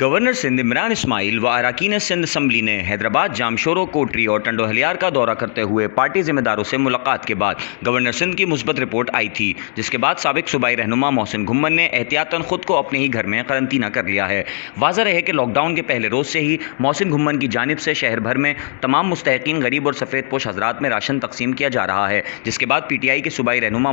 Governor Sindh Imran Ismail व अरकान Sindh assembly ने हैदराबाद, जामशोरो, कोटरी और टंडोहलियार का दौरा करते हुए पार्टी जिम्मेदारों से मुलाकात के बाद गवर्नर सिंध की मुस्बत रिपोर्ट आई थी, जिसके बाद साबिक सूबाई रहनुमा मोहसिन घुम्मन ने एहतियातन खुद को अपने ही घर में करंतना कर लिया है। वाज़ह रहे कि लॉकडाउन के पहले रोज़ से ही मोहसिन घुम्मन की जानिब से शहर भर में तमाम मुस्तहकीन गरीब और सफ़ेद पोश हज़रात में राशन तकसीम किया जा रहा है, जिसके बाद PTI के सूबाई रहनुमा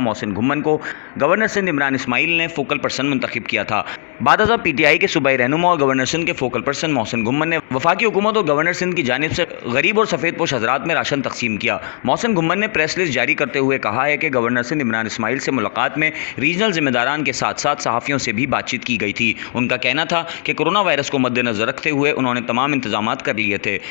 मोहसिन घुम्मन को गवर्नर सिंध इमरान इस्माइल ने फोकल पर्सन मुंतखब किया था। बादअज़ा PTI के सूबाई रहनुमा और गवर्नर सिंध के फोकल पर्सन मोहसिन घुम्मन ने वफाकी हुकूमत और गवर्नर सिंध की जानिब से गरीब और सफ़ेद पोश हज़रात में राशन तकसीम किया। मोहसिन घुम्मन ने प्रेस लिस्ट जारी करते हुए कहा है कि गवर्नर सिंध इमरान इस्माइल से मुलाकात में रीजनल जिम्मेदारान के साथ साथ सहाफ़ियों से भी बातचीत की गई थी। उनका कहना था कि कोरोना वायरस को मद्देनज़र रखते हुए उन्होंने तमाम इंतजाम कर लिए थे।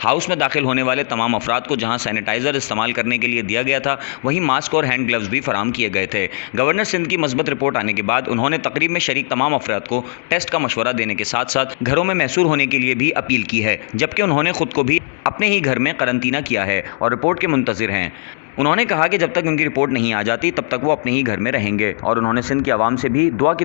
हाउस में दाखिल होने वाले तमाम अफराद को जहाँ सैनिटाइज़र इस्तेमाल करने के लिए दिया गया था, वहीं मास्क और हैंड ग्लव्स भी फराहम किए गए थे। गवर्नर सिंध की मस्बत रिपोर्ट आने के बाद उन्होंने तकरीब में शरीक तमाम अफराद को टेस्ट का मशवरा देने के साथ साथ घरों में महसूर होने के लिए भी अपील की है, जबकि उन्होंने खुद को भी अपने ही घर में करंतना किया है और रिपोर्ट के मुंतज़िर हैं। उन्होंने कहा कि जब तक उनकी रिपोर्ट नहीं आ जाती तब तक वो अपने ही घर में रहेंगे, और उन्होंने सिंध की आवाम से भी दुआ की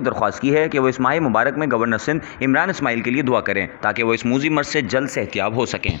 दरख्वास्त की है कि वो इस माह मुबारक में गवर्नर सिंध इमरान इस्माइल के लिए दुआ करें ताकि वो इस मूजी मर्ज से जल्द सेहतियाब हो सकें।